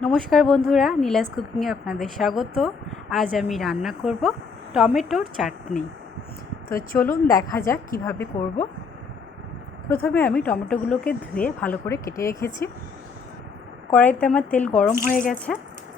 नमस्कार बंधुरा नीलास कुकिंगे आपनादेर स्वागत। आज आमी रान्ना करब टमेटोर चाटनी। तो चलुन देखा जाक किभाबे करब। प्रथमे आमी टमेटोगुलोके धुए भालो करे केटे रेखेछि। कड़ाइते आमार तेल गरम हये गेछे।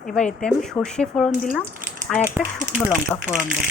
एबार एते आमी सर्षे फोड़न दिलाम आर एकटा शुकनो लंका फोड़न देब।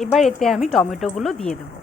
एबार एते आमी टमेटोगुलो दिये देब।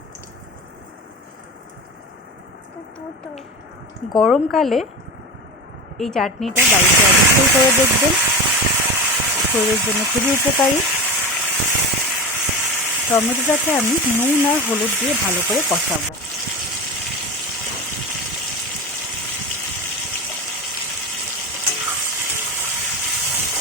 गरमकाले এই চাটনিটা বাড়িতে অবশ্যই করে দেখবেন, শরীরের জন্য খুবই উপকারী। টমেটোটাকে আমি নুন আর হলুদ দিয়ে ভালো করে কষাবো।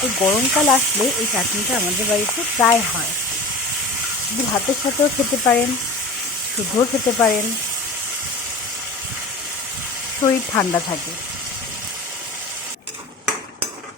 এই গরমকাল আসলে এই চাটনিটা আমাদের বাড়িতে প্রায় হয়। যদি ভাতের সাথেও খেতে পারেন, শুধুও খেতে পারেন, শরীর ঠান্ডা থাকে।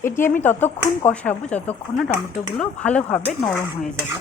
এটি আমি ততক্ষণ কষাবো যতক্ষণ না টমেটোগুলো ভালোভাবে নরম হয়ে যাবে।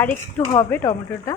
আর একটু হবে টমেটোটা।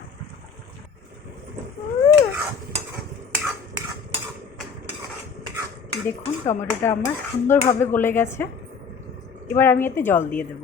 দেখুন টমেটোটা আমার সুন্দরভাবে গলে গেছে। এবার আমি এতে জল দিয়ে দেব।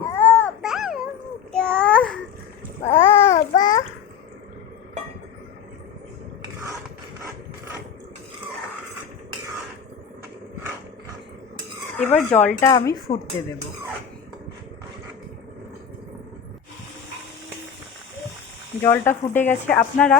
এবার জলটা আমি ফুটতে দেব। জলটা ফুটে গেছে। আপনারা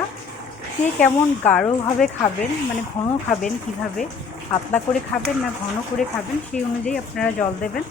কে কেমন গাঢ়ভাবে খাবেন, মানে ঘন খাবেন, কিভাবে পাতলা করে খাবেন না ঘন করে খাবেন, সেই অনুযায়ী আপনারা জল দেবেন।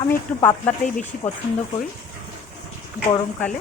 আমি একটু পাতলাটাই বেশি পছন্দ করি গরমকালে,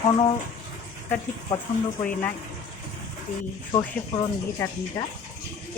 ঘনটা ঠিক পছন্দ করি না এই সর্ষে ফোড়ন দিয়ে চাটনিটা।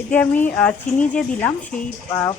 এতে আমি চিনি যে দিলাম সেই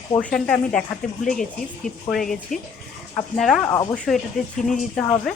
পোর্শনটা আমি দেখাতে ভুলে গেছি, স্কিপ করে গেছি। আপনারা অবশ্যই এটাতে চিনি দিতে হবে,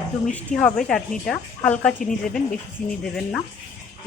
একটু মিষ্টি হবে চাটনিটা। হালকা চিনি দেবেন, বেশি চিনি দেবেন না।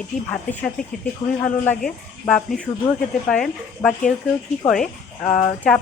এটি ভাতের সাথে খেতে খুবই ভালো লাগে, বা আপনি শুধুও খেতে পারেন, বা কেউ কেউ কী করে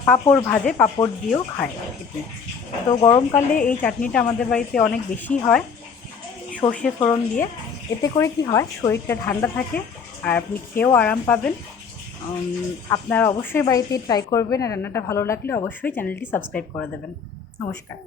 পাঁপড় ভাজে, পাঁপড় দিয়েও খায় এটি। তো গরমকালে এই চাটনিটা আমাদের বাড়িতে অনেক বেশি হয় সর্ষে ফোড়ন দিয়ে। এতে করে কি হয়, শরীরটা ঠান্ডা থাকে আর আপনি খেয়েও আরাম পাবেন। আপনারা অবশ্যই বাড়িতে ট্রাই করবেন। আর রান্নাটা ভালো লাগলে অবশ্যই চ্যানেলটি সাবস্ক্রাইব করে দেবেন। নমস্কার।